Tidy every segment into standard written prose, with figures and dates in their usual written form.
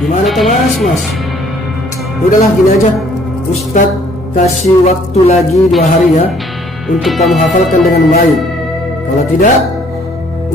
Gimana tuh mas? Udahlah gini aja, Ustadz kasih waktu lagi 2 hari ya untuk kamu hafalkan dengan baik. Kalau tidak,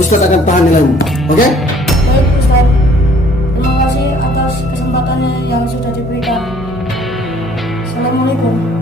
Ustadz akan tahan nilaimu. Oke? Baik Ustadz, terima kasih atas kesempatannya yang sudah diberikan. Assalamualaikum.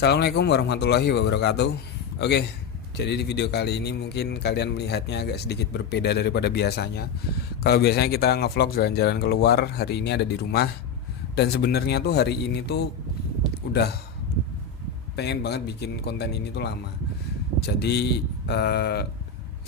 Assalamualaikum warahmatullahi wabarakatuh. Oke, jadi di video kali ini mungkin kalian melihatnya agak sedikit berbeda daripada biasanya. Kalau biasanya kita ngevlog jalan-jalan keluar, hari ini ada di rumah. Dan sebenarnya tuh hari ini tuh udah pengen banget bikin konten ini tuh lama. Jadi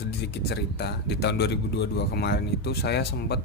sedikit cerita, di tahun 2022 kemarin itu saya sempat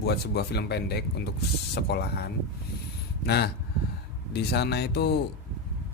buat sebuah film pendek untuk sekolahan. Nah, di sana itu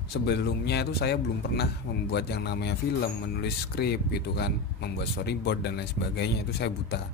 sebelumnya itu saya belum pernah membuat yang namanya film, menulis skrip gitu kan, membuat storyboard dan lain sebagainya, itu saya buta.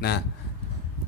Nah,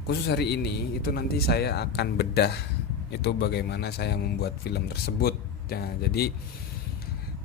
khusus hari ini itu nanti saya akan bedah itu bagaimana saya membuat film tersebut. Nah, jadi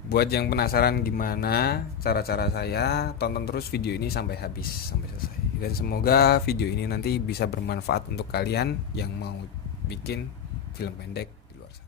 buat yang penasaran gimana cara-cara saya, tonton terus video ini sampai habis, sampai selesai. Dan semoga video ini nanti bisa bermanfaat untuk kalian yang mau bikin film pendek di luar sana.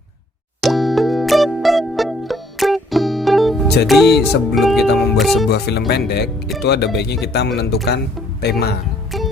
Jadi sebelum kita membuat sebuah film pendek, itu ada baiknya kita menentukan tema.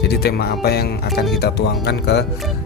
Jadi tema apa yang akan kita tuangkan ke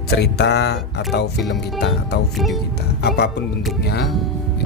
cerita atau film kita atau video kita. Apapun bentuknya,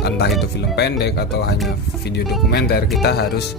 entah itu film pendek atau hanya video dokumenter, kita harus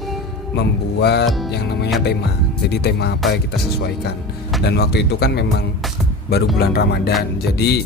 membuat yang namanya tema. Jadi tema apa yang kita sesuaikan. Dan waktu itu kan memang baru bulan Ramadan. Jadi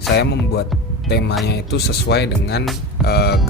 saya membuat temanya itu sesuai dengan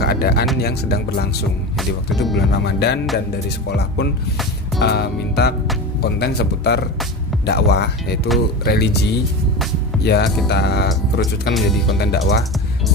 keadaan yang sedang berlangsung. Jadi waktu itu bulan Ramadan dan dari sekolah pun minta konten seputar dakwah, yaitu religi ya, kita kerucutkan menjadi konten dakwah.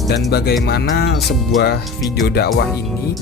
Dan bagaimana sebuah video dakwah ini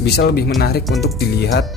bisa lebih menarik untuk dilihat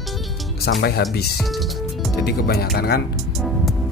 sampai habis gitu kan. Jadi kebanyakan kan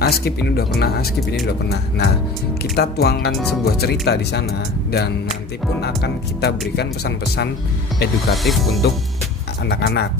skip ini udah pernah, skip ini udah pernah. Nah, kita tuangkan sebuah cerita di sana dan nanti pun akan kita berikan pesan-pesan edukatif untuk anak-anak.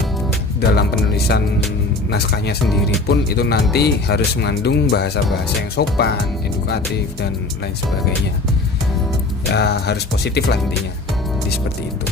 Dalam penulisan naskahnya sendiri pun itu nanti harus mengandung bahasa-bahasa yang sopan, edukatif dan lain sebagainya. Ya, harus positif lah intinya. Jadi seperti itu.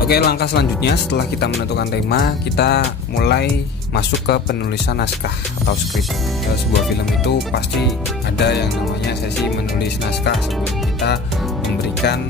Oke, langkah selanjutnya setelah kita menentukan tema, kita mulai masuk ke penulisan naskah atau skrip. Sebuah film itu pasti ada yang namanya sesi menulis naskah sebelum kita memberikan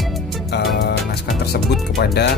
naskah tersebut kepada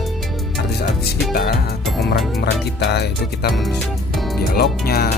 artis-artis kita atau pemeran-pemeran kita, yaitu kita menulis dialognya,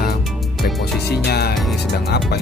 preposisinya, ini sedang apa,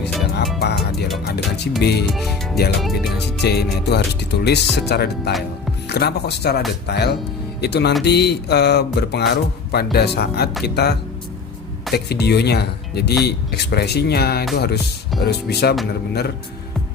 dialog A dengan si B, dialog B dengan si C. Nah, itu harus ditulis secara detail. Kenapa kok secara detail? Itu nanti berpengaruh pada saat kita take videonya. Jadi ekspresinya itu harus bisa benar-benar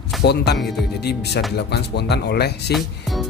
spontan gitu. Jadi bisa dilakukan spontan oleh si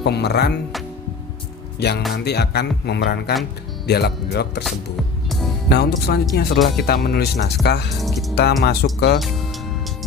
pemeran yang nanti akan memerankan dialog-dialog tersebut. Nah, untuk selanjutnya setelah kita menulis naskah, kita masuk ke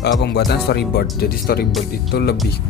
pembuatan storyboard. Jadi storyboard itu lebih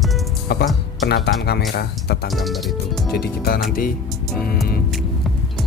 penataan kamera, tata gambar itu. Jadi kita nanti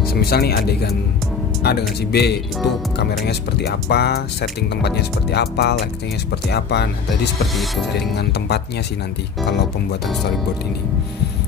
semisal nih adegan A dengan si B, itu kameranya seperti apa, setting tempatnya seperti apa, lightingnya seperti apa. Nah, tadi seperti itu settingan tempatnya sih nanti kalau pembuatan storyboard ini.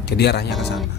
Jadi arahnya ke sana.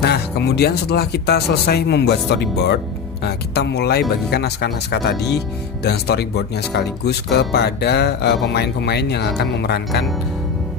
Nah, kemudian setelah kita selesai membuat storyboard, nah, kita mulai bagikan naskah-naskah tadi dan storyboardnya sekaligus kepada pemain-pemain yang akan memerankan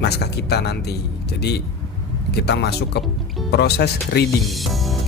naskah kita nanti. Jadi kita masuk ke proses reading.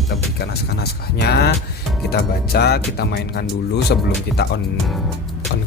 Kita berikan naskah-naskahnya, kita baca, kita mainkan dulu sebelum kita on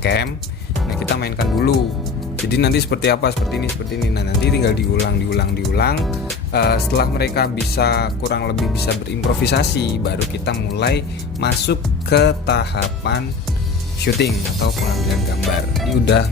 cam. Nah, kita mainkan dulu. Jadi nanti seperti apa, seperti ini. Nah, nanti tinggal diulang. Setelah mereka bisa kurang lebih bisa berimprovisasi, baru kita mulai masuk ke tahapan syuting atau pengambilan gambar. Ini udah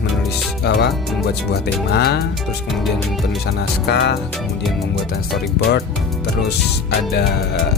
membuat sebuah tema, terus kemudian penulisan naskah, kemudian pembuatan storyboard, terus ada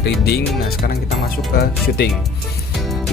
reading. Nah, sekarang kita masuk ke syuting.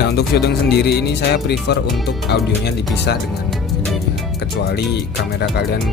Nah, untuk syuting sendiri ini saya prefer untuk audionya dipisah dengan videonya, kecuali kamera kalian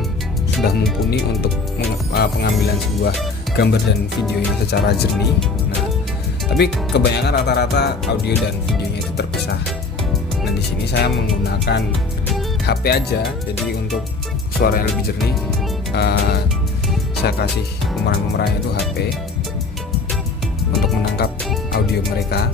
sudah mumpuni untuk pengambilan sebuah gambar dan videonya secara jernih. Nah, tapi kebanyakan rata-rata audio dan videonya itu terpisah. Nah, di sini saya menggunakan HP aja, jadi untuk suara yang lebih jernih saya kasih pemeran-pemerannya itu HP untuk menangkap audio mereka.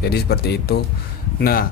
Jadi seperti itu. Nah,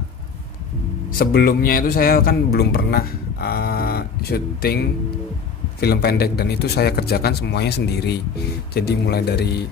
sebelumnya itu saya kan belum pernah syuting film pendek, dan itu saya kerjakan semuanya sendiri. Jadi mulai dari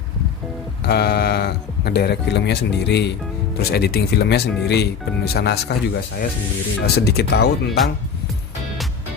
ngedirect filmnya sendiri, terus editing filmnya sendiri, penulisan naskah juga saya sendiri. Sedikit tahu tentang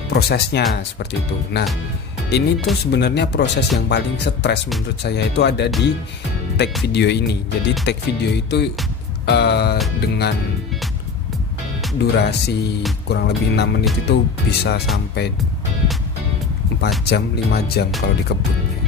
prosesnya seperti itu. Nah, ini tuh sebenarnya proses yang paling stres menurut saya itu ada di tag video ini. Jadi tag video itu dengan durasi kurang lebih 6 menit itu bisa sampai 4 jam, 5 jam kalau dikebutnya.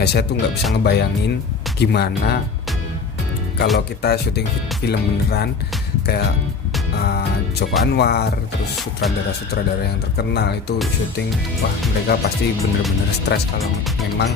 Nah, saya tuh nggak bisa ngebayangin gimana kalau kita syuting film beneran kayak Joko Anwar, terus sutradara-sutradara yang terkenal itu syuting, wah mereka pasti bener-bener stres kalau memang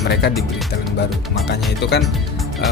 mereka diberi talent baru. Makanya itu kan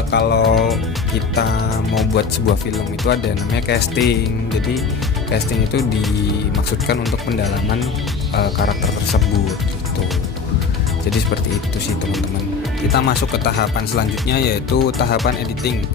kalau kita mau buat sebuah film itu ada namanya casting. Jadi casting itu dimaksudkan untuk pendalaman karakter tersebut gitu. Jadi seperti itu sih teman-teman. Kita masuk ke tahapan selanjutnya, yaitu tahapan editing.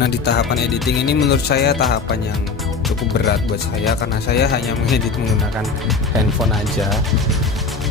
Nah, di tahapan editing ini menurut saya tahapan yang cukup berat buat saya, karena saya hanya mengedit menggunakan handphone aja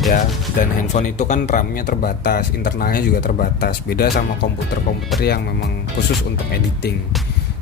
ya, dan handphone itu kan RAM-nya terbatas, internalnya juga terbatas, beda sama komputer-komputer yang memang khusus untuk editing.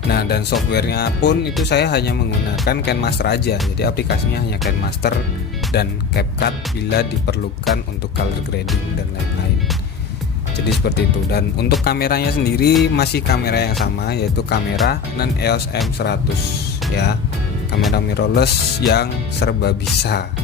Nah, dan softwarenya pun itu saya hanya menggunakan KineMaster aja, jadi aplikasinya hanya KineMaster dan CapCut bila diperlukan untuk color grading dan lain-lain. Jadi seperti itu. Dan untuk kameranya sendiri masih kamera yang sama, yaitu kamera Canon EOS M100 ya, kamera mirrorless yang serba bisa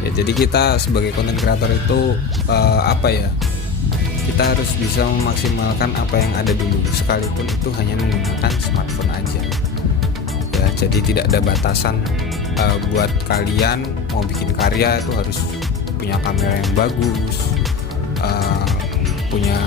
ya. Jadi kita sebagai content creator itu kita harus bisa memaksimalkan apa yang ada dulu, sekalipun itu hanya menggunakan smartphone aja ya. Jadi tidak ada batasan buat kalian mau bikin karya itu harus punya kamera yang bagus, punya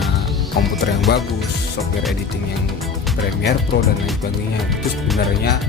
komputer yang bagus, software editing yang Premiere Pro dan lain sebagainya. Itu sebenarnya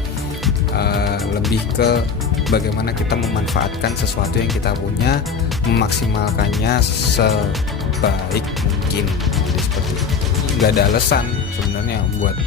lebih ke bagaimana kita memanfaatkan sesuatu yang kita punya, memaksimalkannya sebaik mungkin. Jadi seperti itu. Nggak ada alasan sebenarnya buat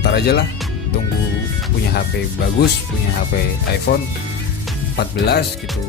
ntar aja lah, tunggu punya HP bagus, punya HP iPhone 14 gitu,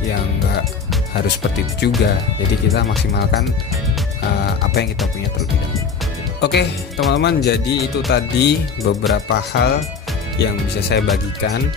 yang nggak harus seperti itu juga. Jadi kita maksimalkan apa yang kita punya terlebih dahulu. Oke teman-teman, jadi itu tadi beberapa hal yang bisa saya bagikan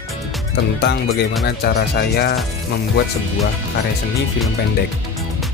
tentang bagaimana cara saya membuat sebuah karya seni film pendek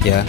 ya.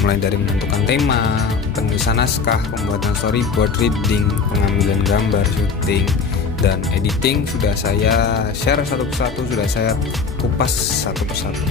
Mulai dari menentukan tema, penulisan naskah, pembuatan storyboard, reading, pengambilan gambar, syuting, dan editing sudah saya share satu persatu, sudah saya kupas satu persatu.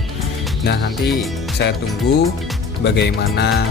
Nah, nanti saya tunggu bagaimana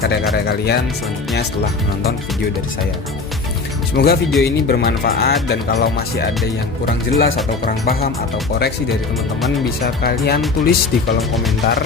karya-karya kalian selanjutnya setelah menonton video dari saya. Semoga video ini bermanfaat, dan kalau masih ada yang kurang jelas atau kurang paham atau koreksi dari teman-teman, bisa kalian tulis di kolom komentar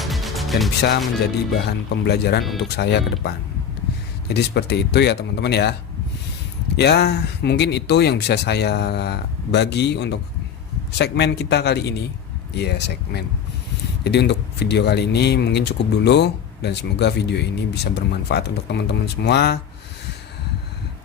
dan bisa menjadi bahan pembelajaran untuk saya ke depan. Jadi seperti itu ya teman-teman ya. Ya, mungkin itu yang bisa saya bagi untuk segmen kita kali ini. Iya, segmen. Jadi untuk video kali ini mungkin cukup dulu, dan semoga video ini bisa bermanfaat untuk teman-teman semua.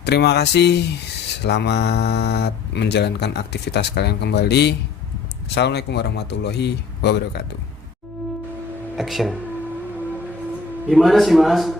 Terima kasih, selamat menjalankan aktivitas kalian kembali. Assalamualaikum warahmatullahi wabarakatuh. Action. Gimana sih mas?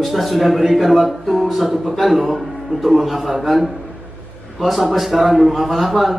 Ustaz sudah berikan waktu 1 pekan loh untuk menghafalkan. Kok sampai sekarang belum hafal-hafal?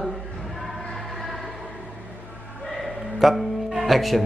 Cut. Action.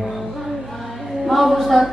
Maaf Ustaz,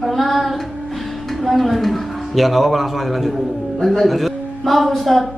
karena ulangi. Ya nggak apa-apa, langsung aja lanjut. Lanjut. Maaf Ustaz,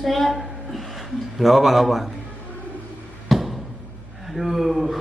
saya Nggak apa-apa. Aduh,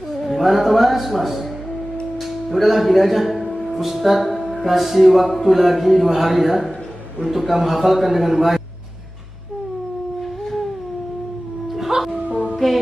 gimana tuh mas? Ya udahlah gini aja, Ustadz kasih waktu lagi 2 hari ya untuk kamu hafalkan dengan baik. oke.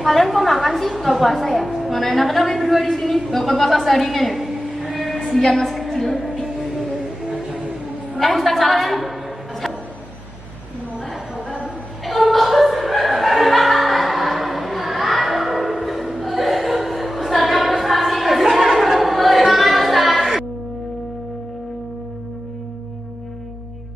kalian kok makan sih? Nggak puasa ya? Mana enak-enak nih berdua di sini. Gak kuat puasa seharian ya. Kasihan masih kecil. Ustaz kalian